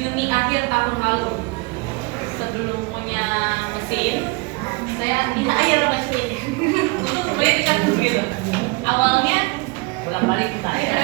Juni akhir tahun lalu. Sebelum punya mesin, saya di hire mesin untuk supaya dicatat gitu. Awalnya bolak-balik kita ya.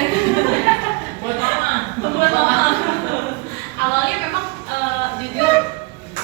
Buat mama. Awalnya memang jujur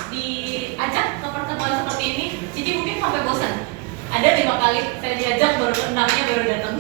diajak ke pertemuan seperti ini, Cici mungkin sampai bosan. Ada 5 kali saya diajak, baru 6-nya baru datang.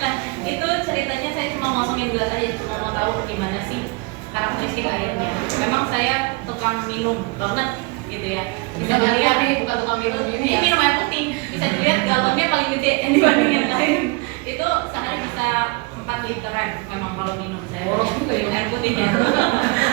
Nah itu ceritanya saya cuma ngosongin gelas aja, cuma mau tahu gimana sih karakteristik airnya. Memang saya tukang minum banget gitu ya. Bisa dilihat nih bukan tukang minum ini ya. Minum air putih. Bisa dilihat galonnya paling gede dibanding yang lain. Itu sehari bisa 4 literan memang kalau minum saya. Boros juga ya air putihnya.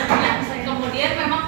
Nah, kemudian memang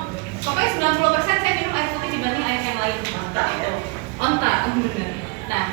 pokoknya 90% saya minum air putih dibanding air yang lain. Mantap itu. Onta, benar. Nah,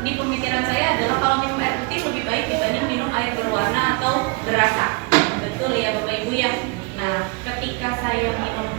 di pemikiran saya adalah kalau minum air putih lebih baik dibanding minum air berwarna atau berasa. Betul ya Bapak Ibu ya. Nah, ketika saya minum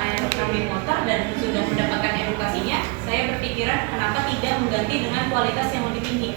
air kambing motor dan sudah mendapatkan edukasinya, saya berpikiran kenapa tidak mengganti dengan kualitas yang lebih tinggi.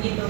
Begitu.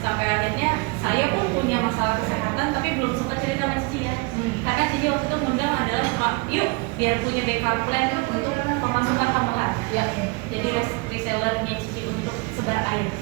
Sampai akhirnya saya pun punya masalah kesehatan tapi belum sempat cerita sama Cici ya. Karena Cici waktu itu mengundang adalah yuk biar punya backup plan untuk pemasukan tambahan. Ya. Jadi resellernya Cici untuk sebar air.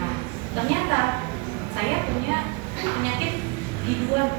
Nah, ternyata saya punya penyakit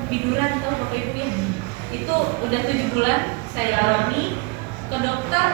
biduran tahu Bapak Ibu ya. Itu udah 7 bulan saya alami, ke dokter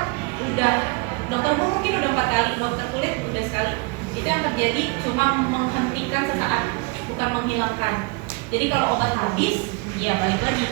mungkin udah 4 kali, dokter kulit udah sekali. Itu yang terjadi cuma menghentikan sesaat, bukan menghilangkan. Jadi kalau obat habis, ya balik lagi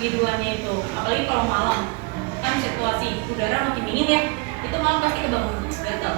biduannya itu. Apalagi kalau malam, kan situasi udara makin dingin ya, itu malam pasti kebangun gatal.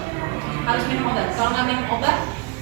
Harus minum obat. Kalau nggak minum obat,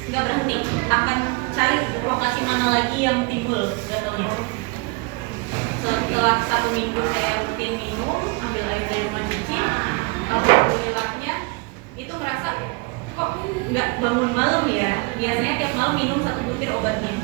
nggak berhenti. Akan cari lokasi mana lagi yang timbul gatalnya. Setelah 1 minggu saya rutin minum, ambil air dari rumah Cici, alhamdulillahnya itu merasa kok nggak bangun malam ya. Biasanya tiap malam minum 1 butir obatnya.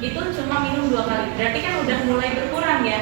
Itu cuma minum 2 kali. Berarti kan udah mulai berkurang ya.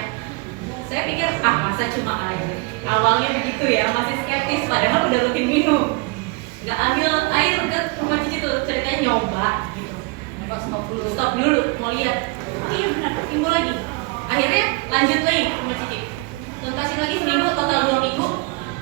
Saya pikir masa cuma air. Awalnya begitu ya, masih skeptis padahal udah rutin minum. Nggak ambil air ke rumah Cici tuh, ceritanya nyoba gitu. Stop dulu, mau lihat. Oh iya benar, timbul lagi. Akhirnya lanjut lagi sama Cici. Tuntasin lagi seminggu, total 2 minggu.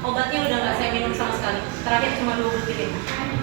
Obatnya udah nggak saya minum sama sekali. Terakhir cuma 2 butir.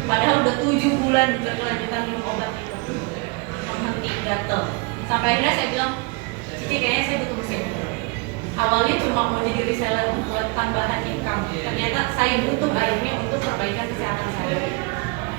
Padahal udah 7 bulan berkelanjutan minum obat itu. Menghenti gatel. Sampai akhirnya saya bilang, Cici kayaknya saya butuh mesin. Awalnya cuma mau jadi reseller buat tambahan income. Ternyata saya butuh airnya untuk perbaikan kesehatan saya.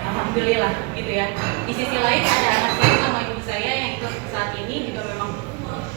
Alhamdulillah gitu ya. Di sisi lain ada anak saya sama ibu saya yang ikut saat ini juga memang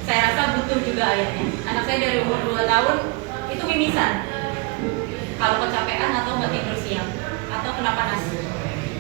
saya rasa butuh juga airnya. Anak saya dari umur 2 tahun itu mimisan. Kalau kecapean atau nggak tidur siang atau kena panas,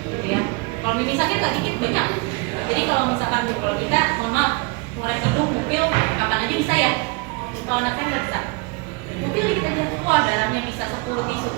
gitu ya. Kalau mimisannya nggak dikit banyak. Jadi kalau misalkan kalau kita, mohon maaf, ngorek hidung, mupil, kapan aja bisa ya. Kalau anak saya nggak bisa. Mupil dikit aja, wah darahnya bisa 10 tisu.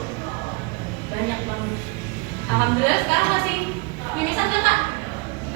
Banyak banget. Alhamdulillah sekarang masih mimisan nggak Kak?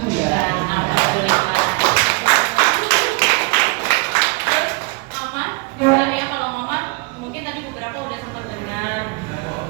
Enggak, alhamdulillah.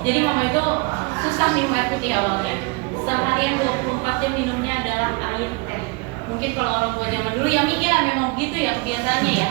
Jadi mama itu susah minum air putih awalnya. Seharian 24 jam minumnya adalah air teh. Mungkin kalau orang tua zaman dulu ya mikir memang begitu ya kebiasaannya ya.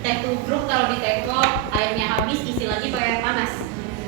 Teh tubruk taruh di teko, airnya habis isi lagi pakai air panas.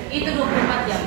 Itu 24 jam.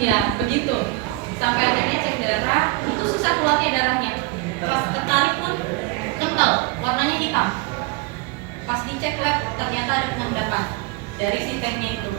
Ya begitu. Sampai akhirnya cek darah, itu susah keluarnya darahnya. Pas ketarik pun kental, warnanya hitam. Pas dicek lab ternyata ada pengendapan dari si tehnya itu.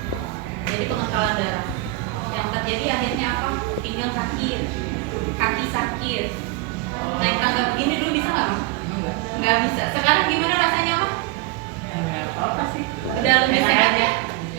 Jadi pengentalan darah. Yang terjadi akhirnya apa? Pinggang sakit, kaki sakit. Naik tangga begini dulu bisa nggak? Nggak bisa. Sekarang gimana rasanya Pak? Apa sih? Udah lebih sehat ya?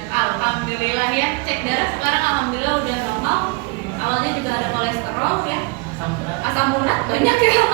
Alhamdulillah ya. Cek darah sekarang alhamdulillah udah normal. Awalnya juga ada kolesterol ya. Asam urat banyak ya.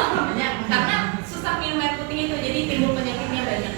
Karena susah minum air putih itu, jadi timbul penyakitnya banyak.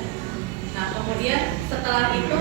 Nah kemudian setelah itu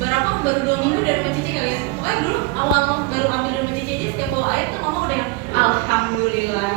baru 2 minggu dari rumah Cici kali ya. Pokoknya dulu awal baru ambil dari rumah Cici aja setiap bawa air tuh mama udah yang alhamdulillah.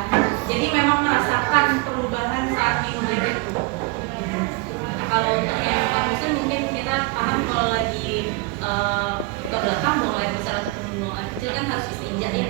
Jadi memang merasakan perubahan saat minum air itu. Nah, kalau untuk yang muslim mungkin kita paham kalau lagi ke belakang buang air besar ataupun buang air kecil kan harus istinja ya.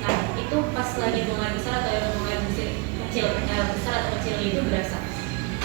Nah itu pas lagi buang air besar atau buang air kecil, air besar atau kecil itu berasa.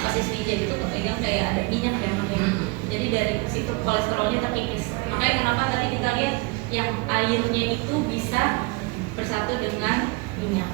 pas istri itu kepegang kayak ada minyak ya makanya. Jadi dari situ kolesterolnya terkikis. Makanya kenapa tadi kita lihat yang airnya itu bisa bersatu dengan minyak.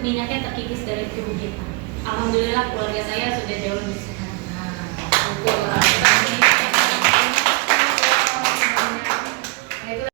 Minyaknya terkikis dari tubuh kita. Alhamdulillah keluarga saya sudah jauh lebih sehat. Syukur.